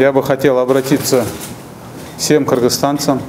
я бы хотел обратиться всем кыргызстанцам,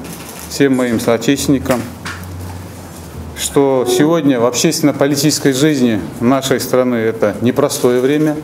всем моим соотечественникам, что сегодня в общественно-политической жизни нашей страны это непростое время.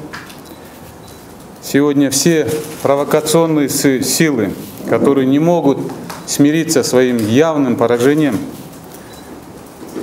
Сегодня все провокационные силы, которые не могут смириться своим явным поражением,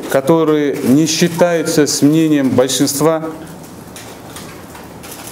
которые не считаются с мнением большинства,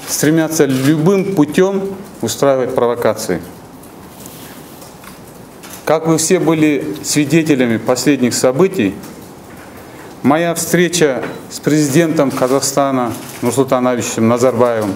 стремятся любым путем устраивать провокации. Как вы все были свидетелями последних событий, моя встреча с президентом Казахстана Нурсултаном Абишевичем Назарбаевым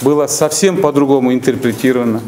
была совсем по-другому интерпретирована,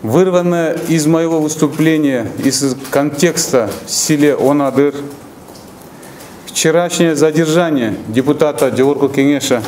вырвана из моего выступления, из контекста в селе Онадыр. Вчерашнее задержание депутата Жогорку Кеңеша,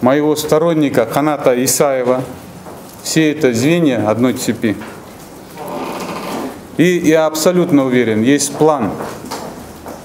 моего сторонника Каната Исаева, все это звенья одной цепи. И я абсолютно уверен, есть план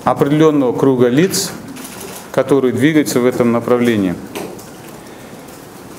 определенного круга лиц, которые двигаются в этом направлении.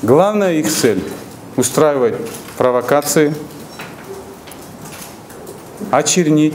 Главная их цель – устраивать провокации, очернить.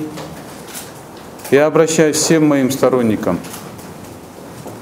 Я обращаюсь к всем моим сторонникам,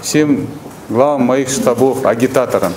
всем главам моих штабов, агитаторам.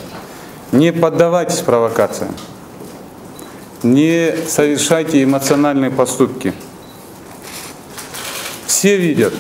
Не поддавайтесь провокациям, не совершайте эмоциональные поступки. Все видят,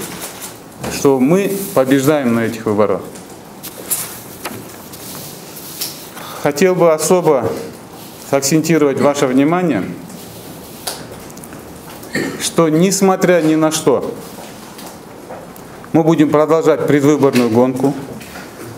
что мы побеждаем на этих выборах. Хотел бы особо акцентировать ваше внимание, что несмотря ни на что, мы будем продолжать предвыборную гонку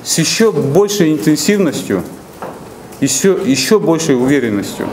с еще большей интенсивностью, еще большей уверенностью.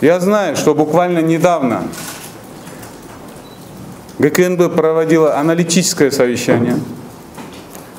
Я знаю, что буквально недавно ГКНБ проводила аналитическое совещание,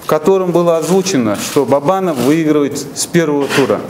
в котором было озвучено, что Бабанов выигрывает с первого тура.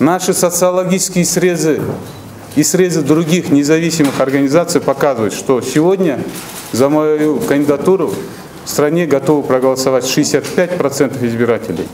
Наши социологические срезы и срезы других независимых организаций показывают, что сегодня за мою кандидатуру в стране готовы проголосовать 65% избирателей.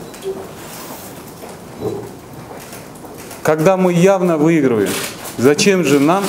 Когда мы явно выигрываем, зачем же нам,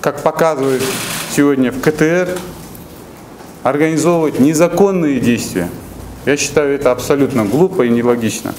как показывает сегодня в КТР, организовывать незаконные действия? Я считаю, это абсолютно глупо и нелогично.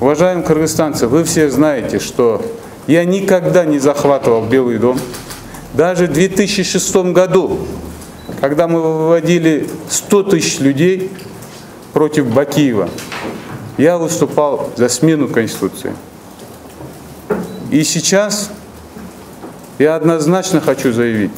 Уважаемые кыргызстанцы, вы все знаете, что я никогда не захватывал Белый дом. Даже в 2006 году, когда мы выводили 100 тысяч людей против Бакиева, я выступал за смену Конституции. И сейчас я однозначно хочу заявить,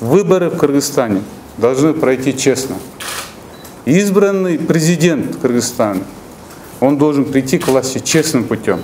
выборы в Кыргызстане должны пройти честно. Избранный президент Кыргызстана, он должен прийти к власти честным путем,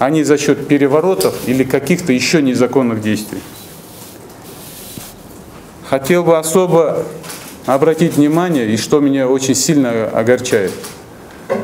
а не за счет переворотов или каких-то еще незаконных действий. Хотел бы особо обратить внимание, и что меня очень сильно огорчает,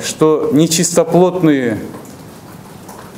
что нечистоплотные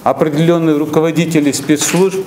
определенные руководители спецслужб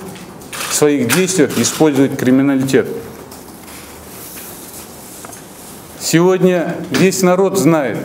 в своих действиях используют криминалитет. Сегодня весь народ знает,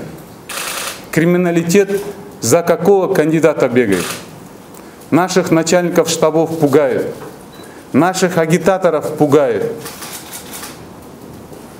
криминалитет за какого кандидата бегает. Наших начальников штабов пугает, наших агитаторов пугает.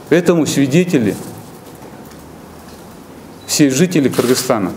Этому свидетели все жители Кыргызстана.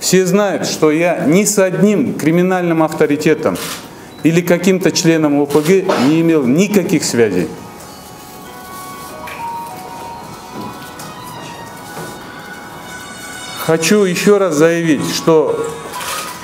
Все знают, что я ни с одним криминальным авторитетом или каким-то членом ОПГ не имел никаких связей. Хочу еще раз заявить, что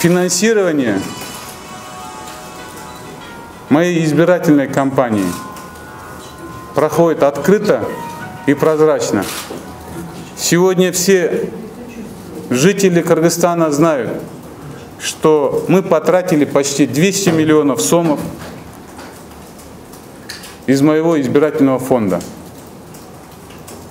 финансирование моей избирательной кампании проходит открыто и прозрачно. Сегодня все жители Кыргызстана знают, что мы потратили почти 200 миллионов сомов из моего избирательного фонда.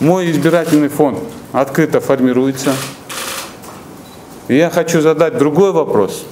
Мой избирательный фонд открыто формируется. И я хочу задать другой вопрос.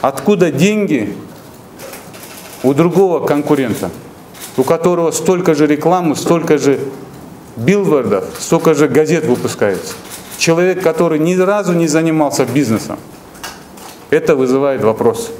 Откуда деньги у другого конкурента? у которого столько же рекламы, столько же билбордов, столько же газет выпускается. Человек, который ни разу не занимался бизнесом. Это вызывает вопрос.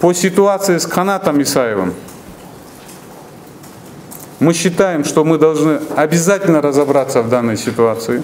По ситуации с Канатом Исаевым, мы считаем, что мы должны обязательно разобраться в данной ситуации.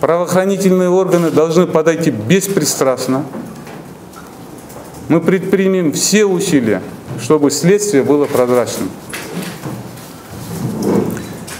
Правоохранительные органы должны подойти беспристрастно. Мы предпримем все усилия, чтобы следствие было прозрачным.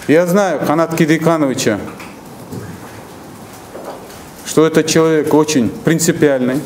Я знаю Каната Кидикановича, что это человек очень принципиальный,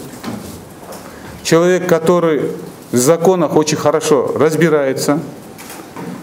человек, который в законах очень хорошо разбирается.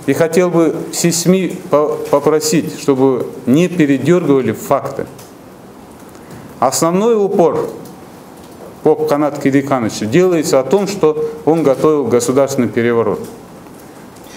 И хотел бы все СМИ попросить, чтобы не передергивали факты. Основной упор по Канату Кидикановичу делается о том, что он готовил государственный переворот.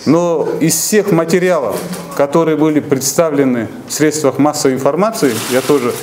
Но из всех материалов, которые были представлены в средствах массовой информации, я тоже,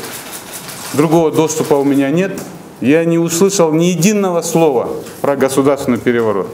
другого доступа у меня нет, я не услышал ни единого слова про государственный переворот.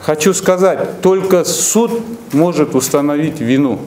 Хочу сказать, только суд может установить вину.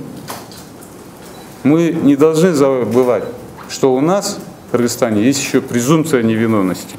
Мы не должны забывать, что у нас в Кыргызстане есть еще презумпция невиновности.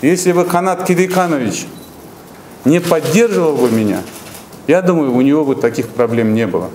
Если бы Канат Кидиканович не поддерживал бы меня, я думаю, у него бы таких проблем не было.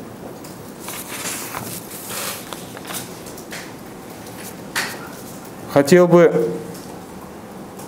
Хотел бы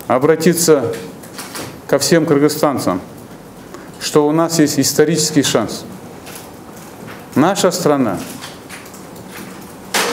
обратиться ко всем кыргызстанцам, что у нас есть исторический шанс. Наша страна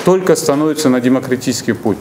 только становится на демократический путь.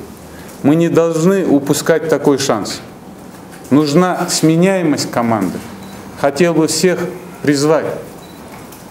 Мы не должны упускать такой шанс. Нужна сменяемость команды. Хотел бы всех призвать,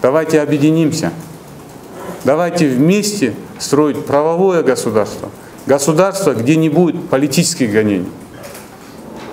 давайте объединимся, давайте вместе строить правовое государство. Государство, где не будет политических гонений.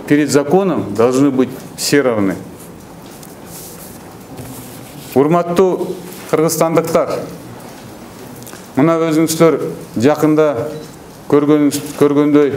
Перед законом должны быть все равны. Урматтуу кыргызстандыктар, мына өзүңүздөр жакында көргөндөй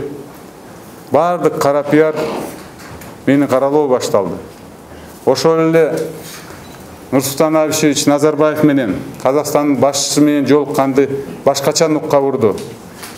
баардык кара пиар мени каралоо башталды. Ошол эле Нурсултан Абишевич Назарбаев менен Казакстандын башчысы менен жолукканды башкача нукка урду.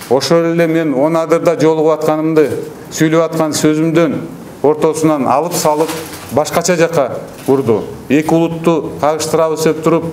Ошол эле мен 10 адырда жолугуп атканымды, сүйлөп аткан сөзүмдөн ортосунан алып салып башкача жака урду. Эки улутту кагыштырабыз деп туруп,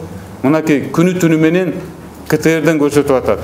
мынакей күнү түнү менен КТРден көрсөтүп атат.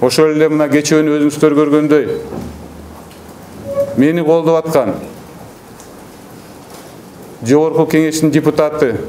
Ошол эле мына кечөөнү өзүңүздөр көргөндөй мени колдоп аткан Жогорку Кеңештин депутаты,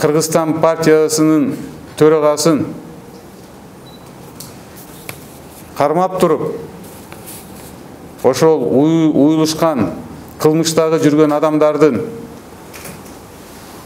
Кыргызстан партиясынын төрагасын кармап туруп, ошол уюлушкан кылмыштагы жүргөн адамдардын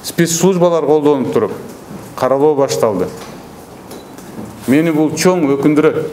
спецслужбалар колдонуп туруп каралоо башталды. Мени бул чоң өкүндүрөт.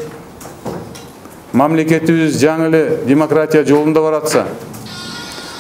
Мамлекетибиз жаңы эле демократия жолунда баратса,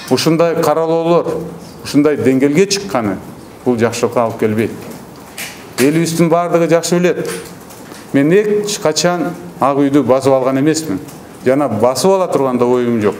ушундай каралоолор ушундай деңгээлге чыкканы бул жакшылыкка алып келбейт. Элибиздин баардыгы жакшы билет. Мен эч качан ак үйдү басып алган эмесмин. Жана басып ала турган да оюм жок.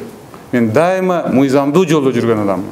Мен дайыма мыйзамдуу жолдо жүргөн адаммын.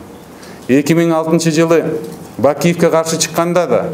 2006 жылы Бакиевке каршы чыкканда да,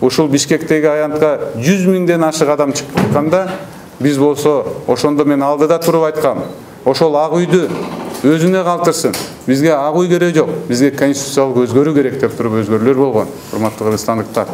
ушул Бишкектеги аянтка 100 миңден ашык адам чыкканда, биз болсо ошондо мен алдыда туруп айткам, ошол ак үйдү өзүнө калтырсын. Бизге ак үй кереги жок, бизге конституциялык өзгөрүү керек деп туруп өзгөрүүлөр болгон, урматтуу кыргызстандыктар.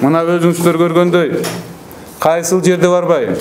Мына өзүңүздөр көргөндөй, кайсыл жерде барбайын,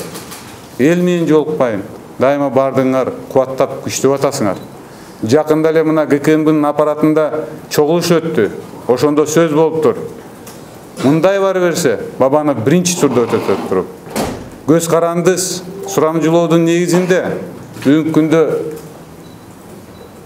эл менен жолукпайын, дайыма бардыңар, кубаттап күчтөп атасыңар. Жакында эле мына ГКМБнын аппаратында чогулуш өттү. Ошондо сөз болуптур. Мындай бара берсе, бабаны биринчи турда өтөтөп туруп. Көз карандыс сурамжылоодун негизинде бүгүнкү күндө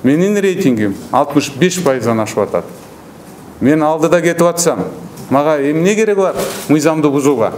менин рейтингим 65%-дан ашып атат. Мен алдыда кетип атсам, мага эмне кереги бар мыйзамды бузууга?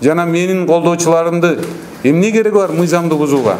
Жана менин колдоочуларымды эмне кереги бар мыйзамды бузууга?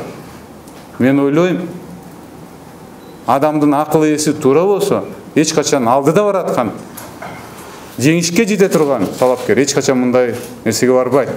Мен ойлойм, адамдын акыл ээси туура болсо, эч качан алдыда бараткан, жеңишке жете турган талапкер эч качан мындай нерсеге барбайт.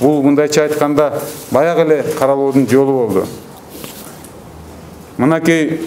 Бул мындайча айтканда баягы эле каралоодун жолу болду. Мынакей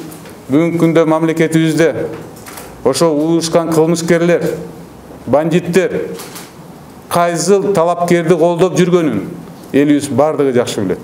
бүгүнкү күндө мамлекетибизде ошо уюшкан кылмышкерлер, бандиттер кайсыл талапкерди колдоп жүргөнүн элибиз бардыгы жакшы билет.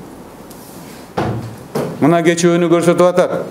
Мына кечөөнү көрсөтүп атат.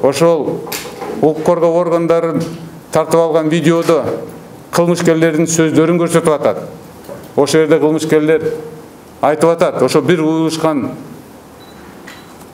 Ошол укук коргоо органдарын тартып алган видеодо кылмышкерлердин сөздөрүн көрсөтүп атат. Ошол жерде кылмышкерлер айтып атат, ошо бир уюшкан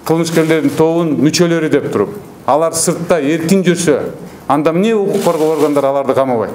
кылмышкерлердин тобунун мүчөлөрү деп туруп, алар сыртта эркин жүрсө, анда эмне укук коргоо органдары аларды камабайт?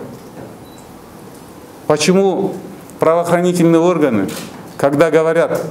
Почему правоохранительные органы, когда говорят,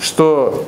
что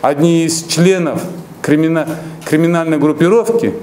одни из членов криминальной группировки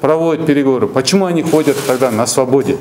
проводят переговоры, почему они ходят тогда на свободе?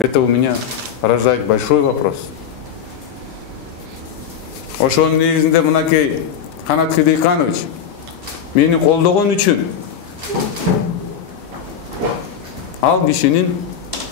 Это у меня рождает большой вопрос. Ошонун негизинде мынакей Канат Хидейканович мени колдогон үчүн ал кишинин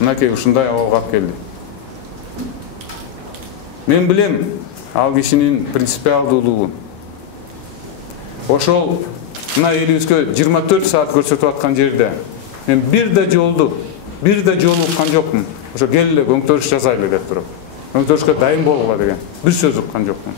мынакей ушундай абалга алып келди. Мен билем ал кишинин принципиалдуулугун. Ошол мына элибизге 24 саат көрсөтүп аткан жерде мен бир да жолу уккан жокмун. Ошо келе көңтөрүш жасайлы деп туруп. Көңтөрүшкө дайын болгула деген бир сөз уккан жокмун.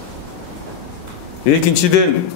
Экинчиден,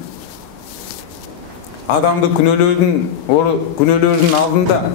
адамдын күнөөлөрүнүн алдында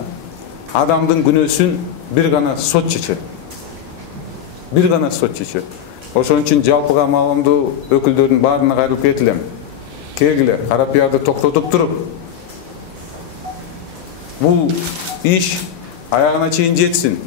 адамдын күнөөсүн бир гана сот чечет. Бир гана сот чечет. Ошон үчүн жалпыга маалымдуу өкүлдөрдүн баарына кайрылып кетилем. Келгиле, кара пиарды токтотуп туруп, бул иш аягына чейин жетсин.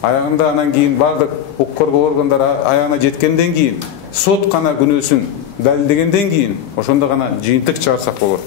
Аягында анан кийин бардык укук коргоо органдары аягына жеткенден кийин, сот гана күнөөсүн далилдегенден кийин, ошондо гана жыйынтык чыгарсак болот.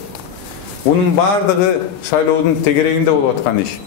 Мунун бардыгы шайлоодун тегерегинде болуп аткан иш.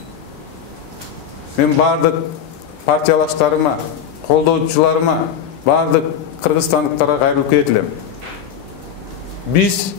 Мен бардык партиялаштарыма, колдоочуларыма, бардык кыргызстандыктарга кайрылып кетилем. Биз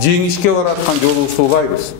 жеңишке бараткан жолубузду улайбыз.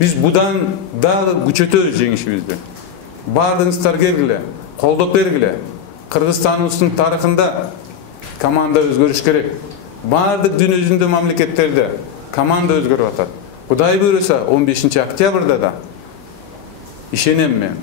Биз будан дагы күчөтөбүз жеңишибизди. Бардыгыңыздар келгиле, колдоп бергиле. Кыргызстаныбыздын тарыхында команда өзгөрүш керек. Бардык дүйнө жүзүндө мамлекеттерде команда өзгөрүп атат. Кудай буйруса 15 октябрда да ишенем мен.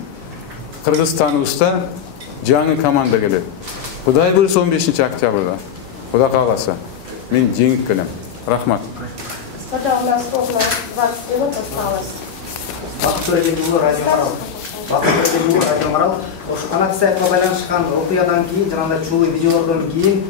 Кыргызстаныбызда жаңы команда келет. Кудай буйруса 15 октябрда. Кудай кааласа мен жеңип келем. Рахмат. Господа, у нас ровно 20 минут осталось. Радио Марал. Ошо Канат Исаевго байланышкан окуядан кийин, жанагындай чулуу видеолордон кийин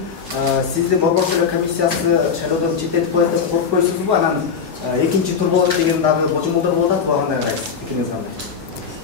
сизди Борбор шайлоо комиссиясы шайлоодон четтетип коет деп коркпойсузбу? Анан экинчи тур болот деген дагы божомолдор болуп атат. Кандай карайсыз? Пикириңиз кандай?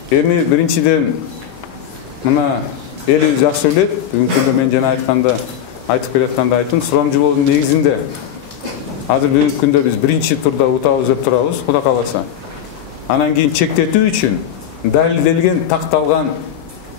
Эми биринчиден мына элибиз жакшы билет. Бүгүнкү күндө мен жана айтып келатканда айттым, сурамжылоодун негизинде азыр бүгүнкү күндө биз биринчи турда утабыз деп турабыз, Кудай кааласа. Анан кийин чектетүү үчүн далилделген, такталган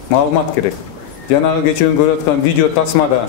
маалымат керек. Жанагы кечөөн көрүп аткан видео тасмада,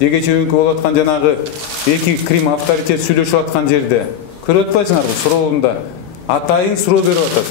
кечөөнкү болуп аткан жанагы эки крим авторитет сүйлөшүп аткан жерде көрүп атпайсыңарбы? Суроолунда атайын суроо берип атат.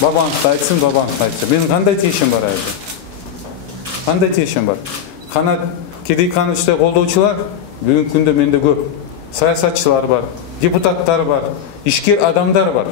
Бабаңызды айтсын, бабаңызды айтсын. Менин кандай тиешим бар айда? Кандай тиешим бар? Канат Хидейкановичти колдоочулар бүгүнкү күндө менде көп. Саясатчылар бар, депутаттар бар, ишкер адамдар бар.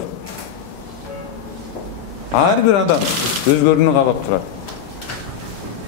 Ар бир адам өзгөрүүнү каалап турат.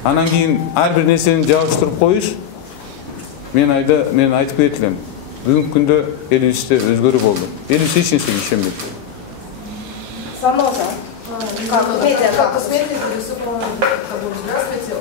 Анан кийин ар бир нерсени жабыштырып коюш, мен айтып кетилем. Бүгүнкү күндө элибизде өзгөрүү болду. Элибиз эч нерсеге ишенбейт. Заноза. Как вы смотрите, здравствуйте.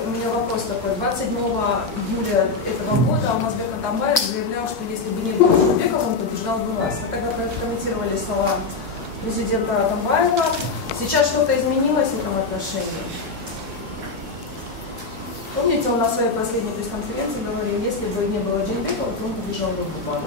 У меня вопрос такой. 27 июля этого года Алмазбек Атамбаев заявлял, что если бы не было Жумбека, он побеждал бы вас. Вы тогда прокомментировали слова президента Атамбаева. Сейчас что-то изменилось в этом отношении? Помните, он на своей последней пресс-конференции говорил, если бы не было Жумбека, то он побежал бы в.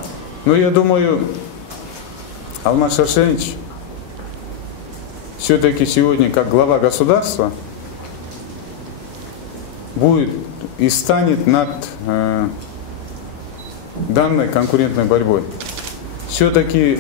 Ну, я думаю, Алмаз Шаршенович все-таки сегодня, как глава государства, будет и станет над данной конкурентной борьбой. Все-таки,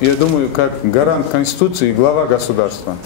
я думаю, как гарант Конституции и глава государства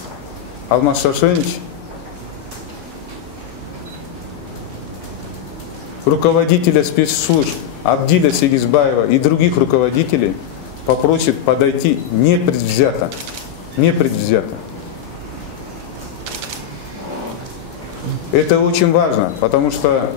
Алмаз Шаршенович, руководителя спецслужб Абдиля Сегизбаева и других руководителей попросит подойти непредвзято. Непредвзято. Это очень важно, потому что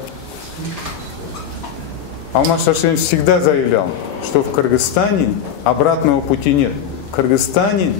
Алмаз Шаршенович всегда заявлял, что в Кыргызстане обратного пути нет. В Кыргызстане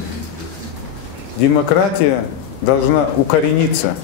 демократия должна укорениться.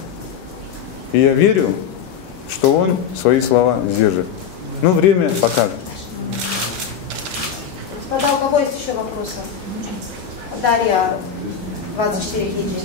И я верю, что он свои слова сдержит. Но время покажет. Господа, у кого есть еще вопросы? Дарья, 24 ездит.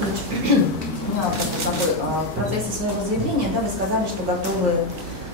У меня вопрос такой. В процессе своего заявления, да, вы сказали, что готовы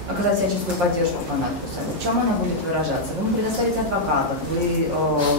оказать всяческую поддержку Канатуса. В чем она будет выражаться? Вы ему предоставите адвокатов, вы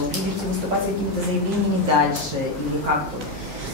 будете выступать с какими-то заявлениями дальше, или как вы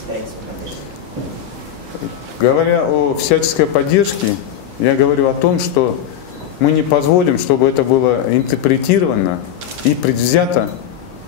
собираетесь поддержать? Говоря о всяческой поддержке, я говорю о том, что мы не позволим, чтобы это было интерпретировано и предвзято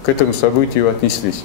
к этому событию отнеслись.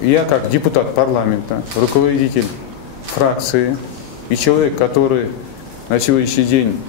Я как депутат парламента, руководитель фракции и человек, который на сегодняшний день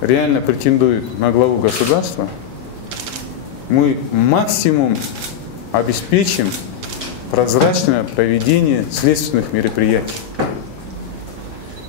реально претендует на главу государства, мы максимум обеспечим прозрачное проведение следственных мероприятий.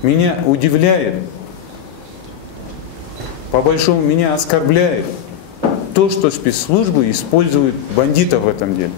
Меня удивляет, по-большому меня оскорбляет то, что спецслужбы используют бандитов в этом деле.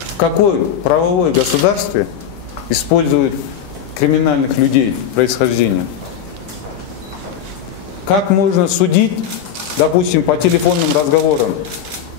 В какой правовой государстве используют криминальных людей происхождения? Как можно судить, допустим, по телефонным разговорам?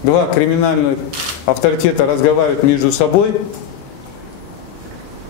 Два криминальных авторитета разговаривают между собой,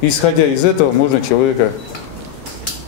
и, исходя из этого, можно человека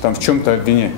там в чем-то обвинять.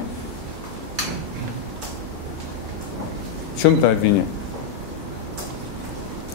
В чем-то обвинять.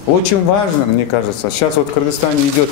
Очень важно, мне кажется, сейчас вот в Кыргызстане идет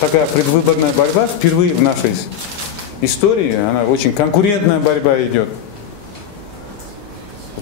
такая предвыборная борьба, впервые в нашей истории, она очень конкурентная борьба идет.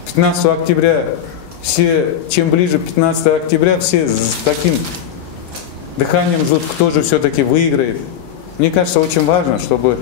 15 октября, чем ближе 15 октября, все с таким дыханием ждут, кто же все-таки выиграет. Мне кажется, очень важно, чтобы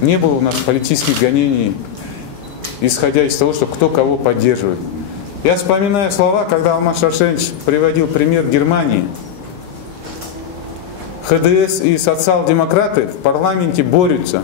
не было у нас политических гонений, исходя из того, что кто кого поддерживает. Я вспоминаю слова, когда Алмаз Шаршенович приводил пример Германии. ХДС и социал-демократы в парламенте борются,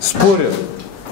спорят,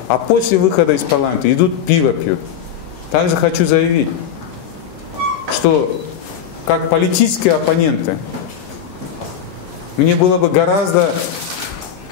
а после выхода из парламента идут пиво пьют. Также хочу заявить, что как политические оппоненты мне было бы гораздо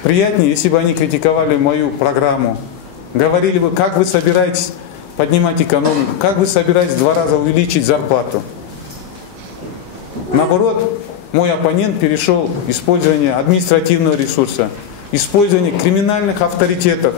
приятнее, если бы они критиковали мою программу, говорили бы, как вы собираетесь поднимать экономику, как вы собираетесь 2 раза увеличить зарплату. Наоборот, мой оппонент перешел в использование административного ресурса, использование криминальных авторитетов.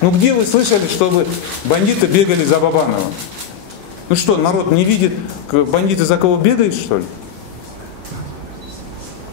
Ну где вы слышали, чтобы бандиты бегали за Бабановым? Ну что, народ не видит, бандиты за кого бегают, что ли?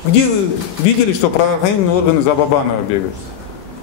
Где вы видели, что правоохранительные органы за Бабанова бегают?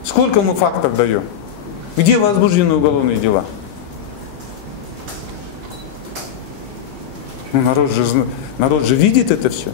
Сколько мы фактов даем? Где возбуждены уголовные дела? Ну, народ же видит это все.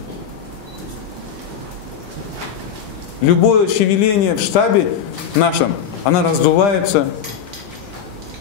Любое шевеление в штабе нашем, она раздувается,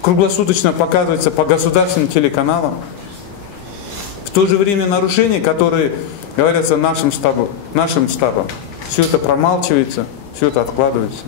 круглосуточно показывается по государственным телеканалам. В то же время нарушения, которые говорятся нашим штабом, все это промалчивается, все это откладывается.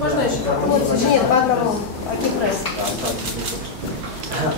Можно еще вопрос? Нет, по одному. Акипресс.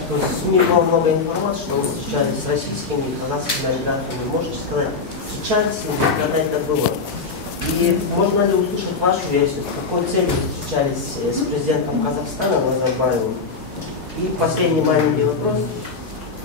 То есть в СМИ было много информации, что вы встречались с российскими и канадскими олигархами. Можете сказать, встречались с ними, когда это было? И можно ли услышать вашу версию, с какой целью вы встречались с президентом Казахстана Назарбаевым? И последний маленький вопрос.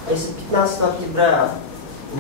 Если 15 октября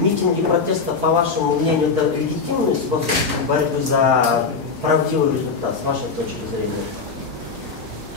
митинги протеста, по вашему мнению, это легитимный способ борьбы за правдивый результат, с вашей точки зрения?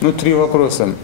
Ну, 3 вопроса.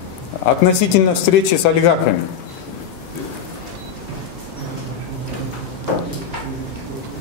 Относительно встречи с олигархами.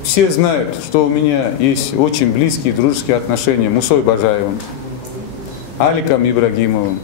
Все знают, что у меня есть очень близкие дружеские отношения с Мусой Бажаевым, Аликом Ибрагимовым.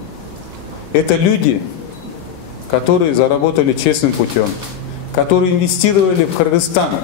Это люди, которые заработали честным путем, которые инвестировали в Кыргызстан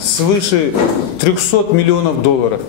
свыше $300 миллионов.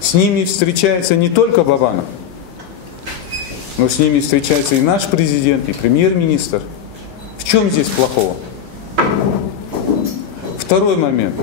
С ними встречается не только Бабанов, но с ними встречается и наш президент, и премьер-министр. В чем здесь плохого? Второй момент.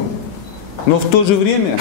Но в то же время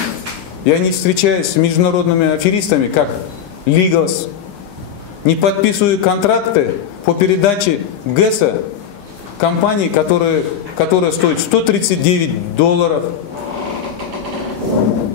я не встречаюсь с международными аферистами, как Лигос, не подписываю контракты по передаче ГЭСа компании, которая стоит $139.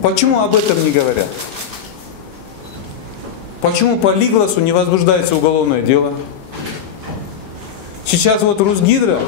Почему об этом не говорят? Почему по Лигласу не возбуждается уголовное дело? Сейчас вот Русгидро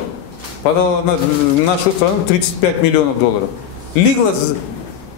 подала на нашу страну $35 миллионов. Лиглас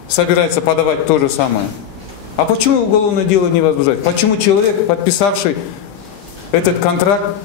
собирается подавать то же самое. А почему уголовное дело не возбуждать? Почему человек, подписавший этот контракт,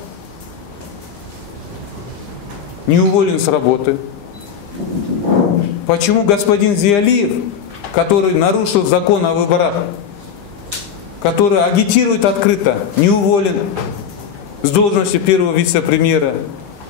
не уволен с работы? Почему господин Зиалиев, который нарушил закон о выборах, который агитирует открыто, не уволен с должности первого вице-премьера,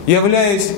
являясь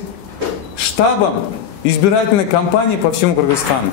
штабом избирательной кампании по всему Кыргызстану?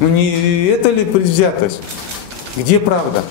Ну не это ли предвзятость? Где правда?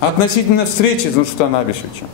Относительно встречи с Нурсултаном Абишевичем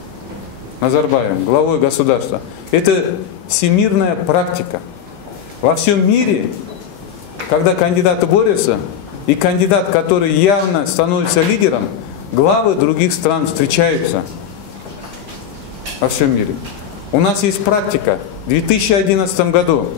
Назарбаевым, главой государства, это всемирная практика. Во всем мире, когда кандидаты борются, и кандидат, который явно становится лидером, главы других стран встречаются во всем мире. У нас есть практика. В 2011 году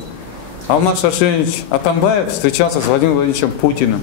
Алмаз Шаршенович Атамбаев встречался с Владимиром Владимировичем Путиным.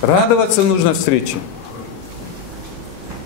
Радоваться нужно встрече.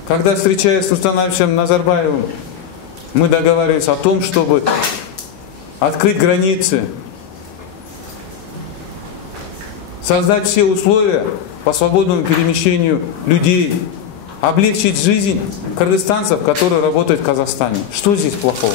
Когда встречаясь с Нурсултаном Абишевичем Назарбаевым, мы договаривались о том, чтобы открыть границы, создать все условия по свободному перемещению людей, облегчить жизнь кыргызстанцев, которые работают в Казахстане. Что здесь плохого?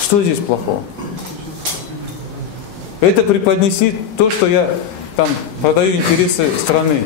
Что здесь плохого? Это преподнесет то, что я там продаю интересы страны.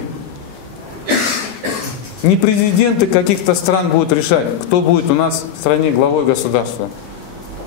Не президенты каких-то стран будут решать, кто будет у нас в стране главой государства.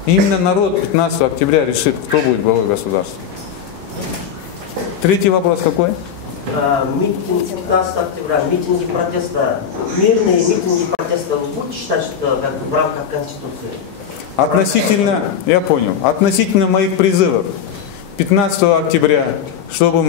Именно народ 15 октября решит, кто будет главой государства. Третий вопрос какой? Митинг 15 октября, митинги протеста, мирные митинги протеста, вы будете считать, что как бы в рамках Конституции? Относительно, я понял, относительно моих призывов 15 октября, чтобы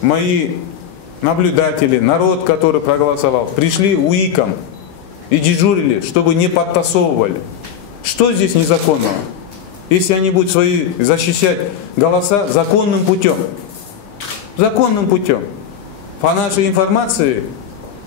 мои наблюдатели, народ, который проголосовал, пришли УИКом и дежурили, чтобы не подтасовывали. Что здесь незаконного? Если они будут свои защищать голоса законным путем. Законным путем. По нашей информации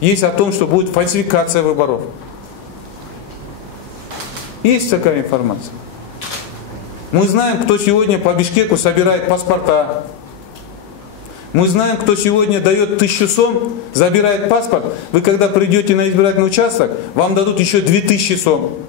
есть о том, что будет фальсификация выборов. Есть такая информация. Мы знаем, кто сегодня по Бишкеку собирает паспорта. Мы знаем, кто сегодня дает 1000 сом, забирает паспорт. Вы когда придете на избирательный участок, вам дадут еще 2000 сом.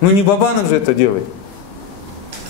Ну не Бабанов же это делает.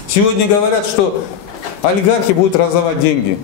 Сегодня говорят, что олигархи будут раздавать деньги.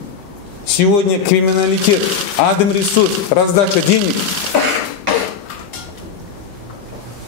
Сегодня криминалитет, админресурс, раздача денег.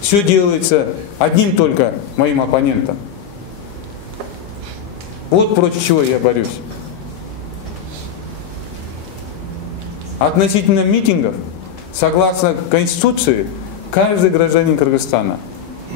Все делается одним только моим оппонентом. Вот против чего я борюсь. Относительно митингов, согласно Конституции, каждый гражданин Кыргызстана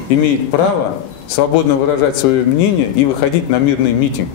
имеет право свободно выражать свое мнение и выходить на мирный митинг.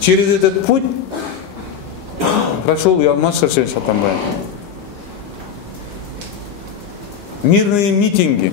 Через этот путь прошел и Алмаз Шаршенович Атамбаев. Мирные митинги,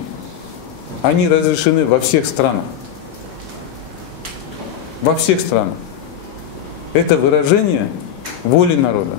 они разрешены во всех странах. Во всех странах. Это выражение воли народа.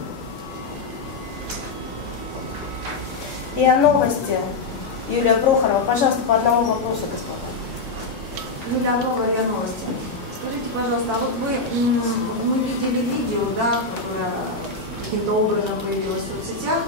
И о новости. Юлия Прохорова, пожалуйста, по одному вопросу, господа. Юлия Прохорова, РИА Новости. Скажите, пожалуйста, а вот мы видели видео, да, которое каким-то образом появилось в соцсетях,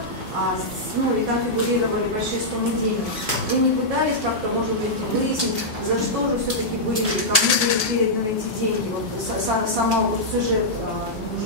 и там фигурировали большие суммы денег. Вы не пытались как-то, может быть, выяснить, за что же все-таки были, кому были переданы эти деньги? Вот сама вот сюжет,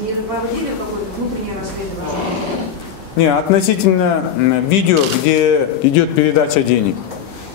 не проводили какое-то внутреннее расследование? Не, относительно видео, где идет передача денег,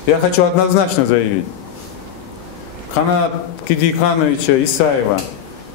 я хочу однозначно заявить. Канат Кидикановича Исаева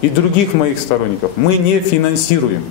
и других моих сторонников мы не финансируем.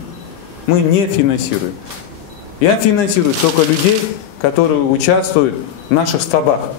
Мы не финансируем. Я финансирую только людей, которые участвуют в наших стабах.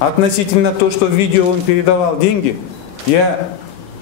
Относительно того, что в видео он передавал деньги, я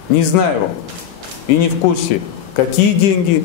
не знаю и не в курсе, какие деньги,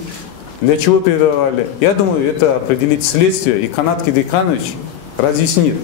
для чего передавали. Я думаю, это определит следствие, и Канат Кидиканович разъяснит.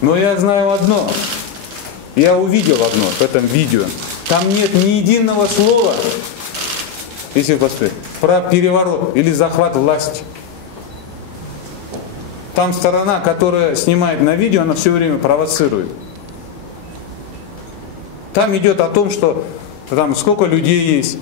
Но я знаю одно, я увидел одно в этом видео. Там нет ни единого слова, если вы посмотрите, про переворот или захват власти. Там сторона, которая снимает на видео, она все время провоцирует. Там идет о том, что там сколько людей есть.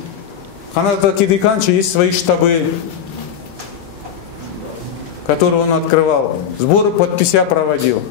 Ханата Кидикановича есть свои штабы, которые он открывал. Сборы подпися проводил.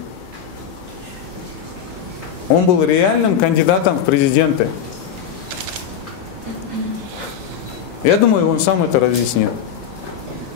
Он был реальным кандидатом в президенты. Я думаю, он сам это разъяснит.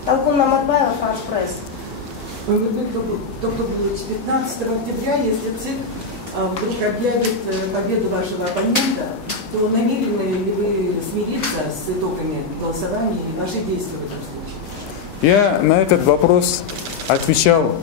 Талкун Маматбаева, Франс Пресс. Тобто 15 октября, если ЦИК вдруг объявит победу вашего оппонента, то намерены ли вы смириться с итогами голосования и ваши действия в этом случае? Я на этот вопрос отвечал,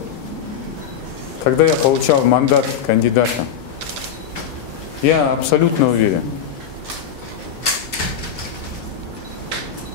когда я получал мандат кандидата. Я абсолютно уверен.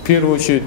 В первую очередь,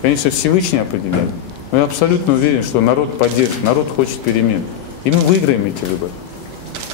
конечно, Всевышний определяет. Но я абсолютно уверен, что народ поддержит, народ хочет перемен. И мы выиграем эти выборы.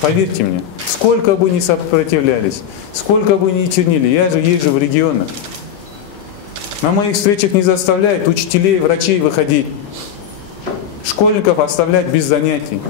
Поверьте мне, сколько бы ни сопротивлялись, сколько бы ни чернили, я же езжу в регионы. На моих встречах не заставляют учителей, врачей выходить, школьников оставлять без занятий.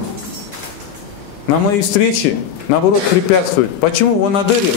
На мои встречи, наоборот, препятствуют. Почему в Анадыре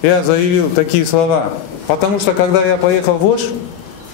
я заявил такие слова? Потому что, когда я поехал в Ош,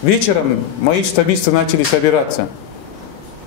вечером мои штабисты начали собираться.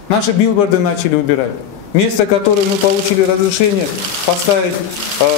Наши билборды начали убирать. Место, которое мы получили разрешение поставить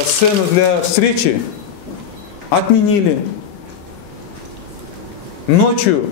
сцену для встречи, отменили. Ночью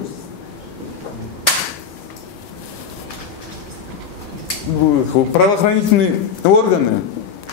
правоохранительные органы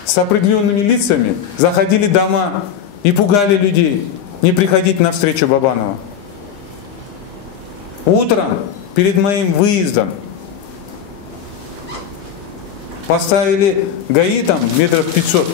с определенными лицами заходили в дома и пугали людей не приходить на встречу Бабанова. Утром, перед моим выездом, поставили ГАИ там метров 500.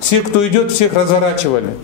Все, кто идет, всех разворачивали.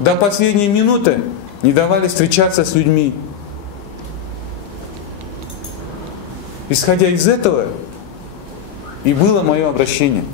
До последней минуты не давали встречаться с людьми. Исходя из этого, и было мое обращение,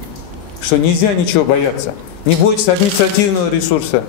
что нельзя ничего бояться. Не бойтесь административного ресурса,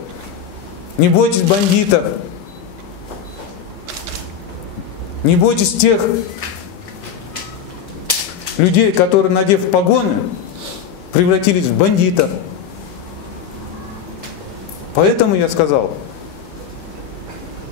не бойтесь бандитов, не бойтесь тех людей, которые, надев погоны, превратились в бандитов. Поэтому я сказал,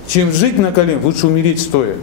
чем жить на коленях, лучше умереть стоя.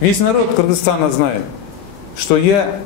Весь народ Кыргызстана знает, что я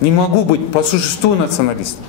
не могу быть по существу националистом.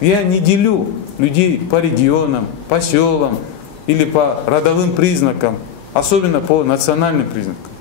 Я не делю людей по регионам, по селам или по родовым признакам, особенно по национальным признакам.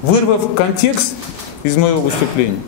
Вырвав контекст из моего выступления,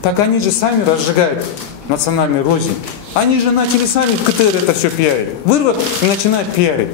так они же сами разжигают национальный рознь. Они же начали сами в КТР это все пиарить. Вырвав и начинают пиарить.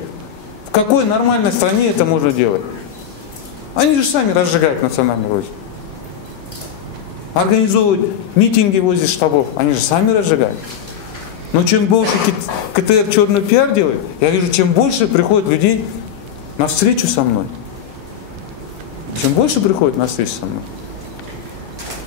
В какой нормальной стране это можно делать? Они же сами разжигают национальный рознь. Организовывают митинги возле штабов, они же сами разжигают. Но чем больше КТР черный пиар делает, я вижу, чем больше приходит людей на встречу со мной. Чем больше приходит на встречу со мной.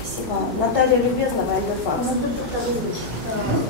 Спасибо. Наталья Любезнова, Интерфакс.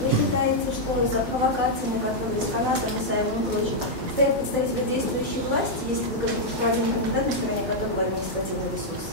Вы считаете, что за провокациями, которые с Канатом и Саевым прочим, стоят представители действующей власти, если вы говорите, что один кандидат на стороне которого административный ресурс?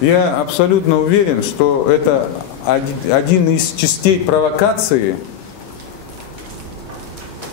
Я абсолютно уверен, что это один из частей провокации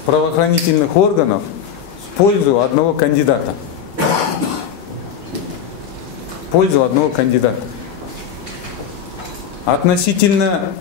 правоохранительных органов в пользу одного кандидата. В пользу одного кандидата. Относительно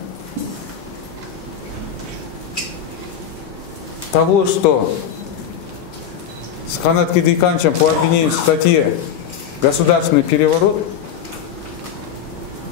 того, что с Канат Кидикановичем по обвинению в статье государственный переворот,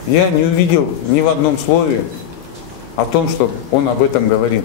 я не увидел ни в одном слове о том, что он об этом говорил.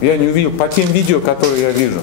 Я не увидел по тем видео, которые я вижу.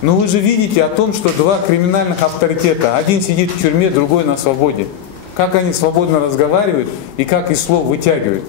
Но вы же видите о том, что два криминальных авторитета, один сидит в тюрьме, другой на свободе. Как они свободно разговаривают и как из слов вытягивают.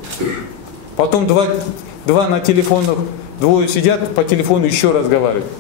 Потом два на телефонах, двое сидят, по телефону еще разговаривают.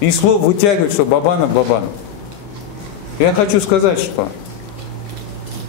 И слов вытягивают, что Бабанов. Я хочу сказать, что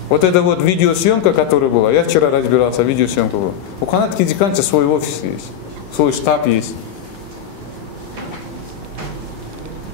вот эта вот видеосъемка, которая была, я вчера разбирался, видеосъемка была. У Канат Кедиканча свой офис есть, свой штаб есть.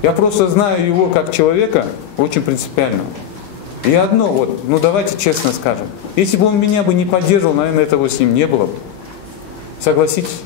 Я просто знаю его как человека очень принципиального. И одно вот, ну давайте честно скажем, если бы он меня бы не поддерживал, наверное, этого с ним не было бы. Согласитесь?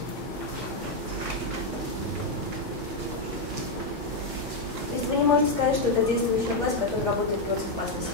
То есть вы не можете сказать, что это действующая власть, которая работает против опасности?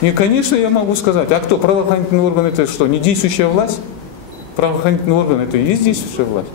Не, конечно, я могу сказать. А кто? Правоохранительный орган это что? Не действующая власть? Правоохранительный орган это и есть действующая власть?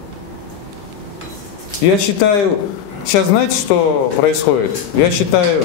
Я считаю, сейчас знаете, что происходит? Я считаю,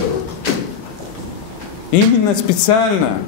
именно специально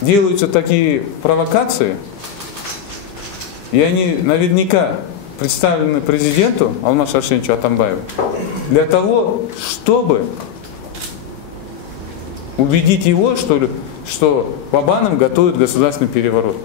делаются такие провокации, и они наверняка представлены президенту Алмазу Шаршеновичу Атамбаеву для того, чтобы убедить его, что Бабанов готовит государственный переворот.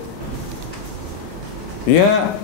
Я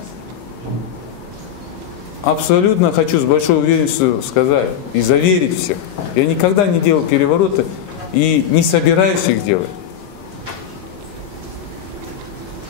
абсолютно хочу с большой уверенностью сказать и заверить всех, я никогда не делал перевороты и не собираюсь их делать.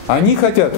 Они хотят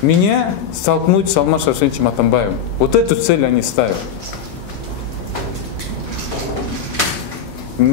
меня столкнуть с Алмазом Шаршеновичем Атамбаевым. Вот эту цель они ставят.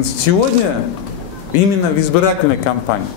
Сегодня именно в избирательной кампании.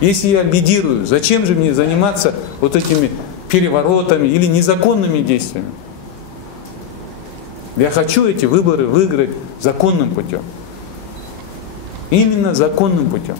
Если я лидирую, зачем же мне заниматься вот этими переворотами или незаконными действиями? Я хочу эти выборы выиграть законным путем. Именно законным путем.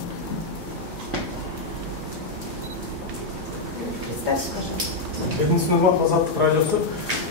Представьте, пожалуйста. Екінші нұрмат азаттық радиосы.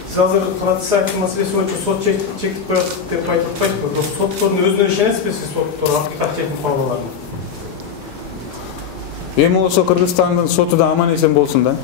Сіз қазір процессуальный мәселесі бойынша сот чекіп қояды деп айтып отпайсыз ба? Соттың өзіне ішінесіз бе сіз соттың ақиқат техник қалаларын? Эми болсо Кыргызстандын соты да аман эсен болсун да.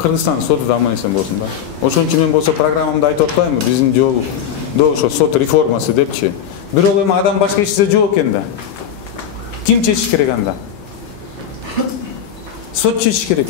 Кыргызстандын соты да аман эсен болсун да. Ошон үчүн мен болсо программамда айтып атпаймынбы, биздин жол ошо сот реформасы депчи. Бирок эми адам башка ичсе жок экен да. Ким чечиш керек анда? Сот чечиш керек.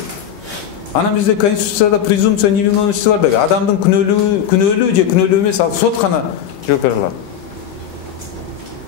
Анан бизде конституцияда презумпция невиновности бар да. Адамдын күнөөлүү же күнөөлүү эмес, ал сот гана жооп бере алат.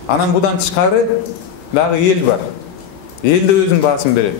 Анан будан тышкары дагы эл бар. Эл да өзүнүн баасын берет.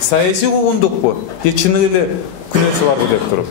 Саясий куугундукпу? Же чын эле күнөөсү барбы деп туруп.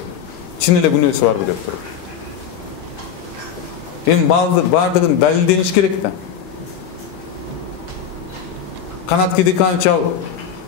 Чын эле күнөөсү барбы деп туруп. Эми баардыгын далилдениш керек да. Канат Кедиканович ал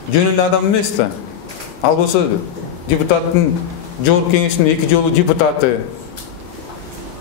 жөн эле адам эмес да. Ал болсо депутаттын жогорку кеңештин 2 жолу депутаты,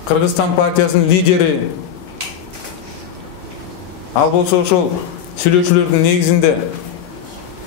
Кыргызстан партиясынын лидери. Ал болсо ошол сүйлөшүүлөрдүн негизинде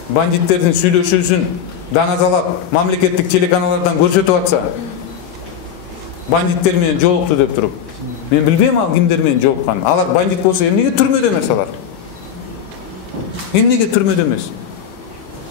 бандиттердин сүйлөшүүсүн даңазалап мамлекеттик телеканалдардан көрсөтүп атса, бандиттер менен жолукту деп туруп. Мен билбейм ал кимдер менен жолукканын. Алар бандит болсо эмнеге түрмөдө эмес алар? Эмнеге түрмөдө эмес?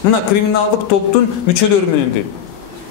Мына криминалдык топтун мүчөлөрү менен дейт.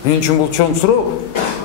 Мен үчүн бул чоң суроо.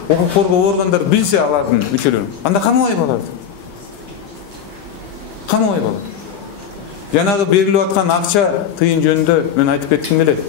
Укук коргоо органдары билсе алардын мүчөлөрүн. Анда камабай аларды. Камабай аларды. Жанагы берилип аткан акча тыйын жөнүндө мен айтып кетким келет.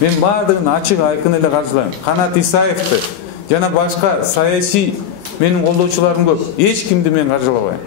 Мен баардыгын ачык айкын эле каржылайм. Канат Исаевди жана башка саясий менин колдоочуларым көп. Эч кимди мен каржылабайм.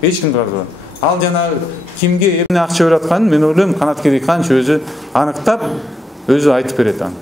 Эч кимди каржылабайм. Ал жанагы кимге эмне акча берип атканын мен ойлойм Канат Кедиканович өзү аныктап, өзү айтып берет аны.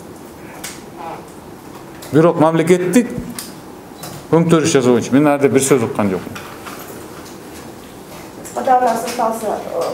Бирок мамлекеттик өңтөрүш жасоо боюнча мен анда бир сөз уккан жокмун. Пока у нас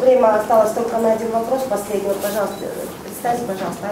время осталось только на один вопрос, последний. Вот, пожалуйста, представьте, пожалуйста,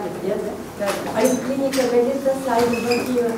клиника газетасы айылдагы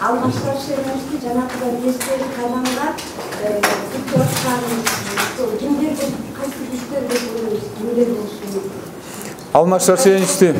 Алмаз Шаршеновичти жанагы нерселер кайламга сүрүп аткан кимдер кайсы күчтөр деп ойлойсуз, кимдер болушу? Алмаз Шаршеновичти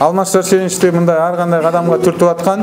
Алмаз Сәрсеновичти мындай ар кандай кадамга түртүп аткан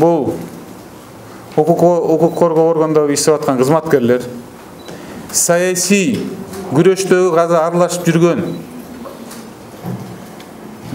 бул укук коргоо органдарында иштеп аткан кызматкерлер, саясий күрөштөгү казыр аралашып жүргөн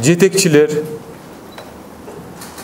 жетекчилер,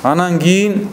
анан кийин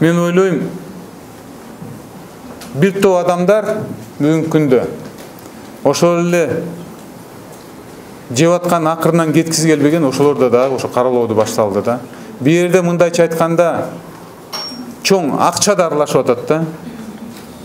мен ойлойм бир топ адамдар бүгүнкү күндө ошол эле жеп аткан акырынан кеткиси келбеген ошолорда дагы ошо каралооду башталды да. Бул жерде мындайча айтканда чоң акча да аралашып атат да.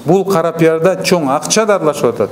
Бул кара пиарда чоң акча да аралашып атат.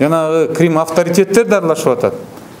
Жанагы крим авторитеттер да аралашып атат.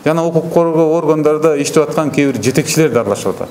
Жана укук коргоо органдарында иштеп аткан кээ бир жетекчилер да аралашып атат.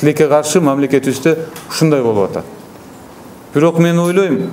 Тилекке каршы мамлекетибизде ушундай болуп атат. Бирок мен ойлойм,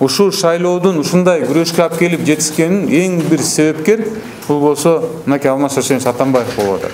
ушул шайлоодун ушундай күрөшкө алып келип жетишкенин эң бир себепкер бул болсо мынакей Алмаз Сәрсенович Атамбаев болуп атат.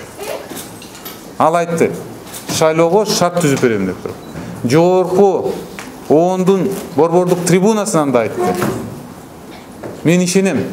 Ал айтты, шайлоого шарт түзүп берем деп туруп. Жогорку оондун борбордук трибунасынан да айтты. Мен ишенем,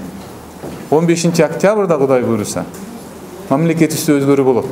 15 октябрда Кудай буйруса, мамлекетибизде өзгөрүү болот.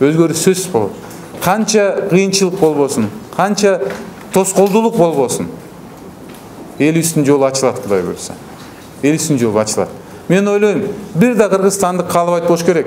Өзгөрүү сөзсүз болот. Канча кыйынчылык болбосун, канча тоскоолдуулук болбосун, элибиздин жолу ачылат Кудай буйруса. Элибиздин жолу ачылат. Мен ойлойм, бир да кыргызстандык каалабайт болуш керек.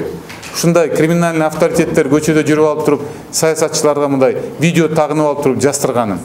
Ушундай криминальный авторитеттер көчөдө жүрүп алып туруп, саясатчыларга мындай видео тагынып алып туруп жастырганын.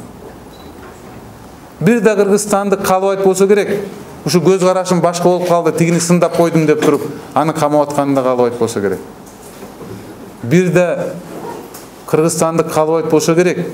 Бир да кыргызстандык каалабайт болсо керек. Ушу көз карашым башка болуп калды, тигини сындап койдум деп туруп, аны камап атканын да каалабайт болсо керек. Бир да кыргызстандык каалабайт болсо керек.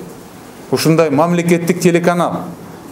Ушундай мамлекеттик телеканал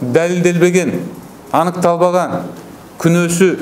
далилделбеген, аныкталбаган, күнөөсү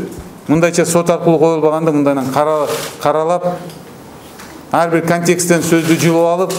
мындайча сот аркылуу коюлбаганды мындайдан каралап, ар бир контексттен сөздү жылып алып,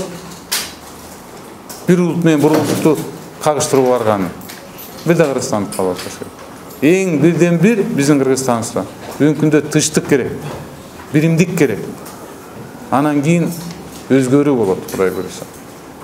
бир улут менен бир улутту кагыштырып барганы. Бир да кыргызстандык каалабайт болсо керек. Эң бирден бир биздин Кыргызстаныбызга бүгүнкү күндө тынчтык керек, биримдик керек. Анан кийин өзгөрүү болот, Кудай буйруса.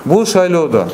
Бул шайлоодо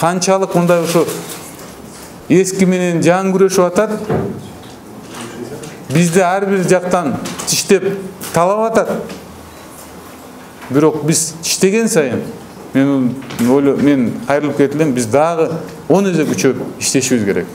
канчалык мындай ушу эски менен жаңы күрөшүп атат, бизди ар бир жактан тиштеп талап атат. Бирок биз иштеген сайын мен кайрылып кетилем, биз дагы 10 эсе күчөп иштешибиз керек.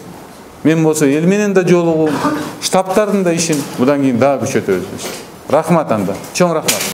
Мен болсо эл менен да жолугум, штабтардын да ишин мындан кийин дагы күчөтөбүз. Рахмат анда. Чоң рахмат.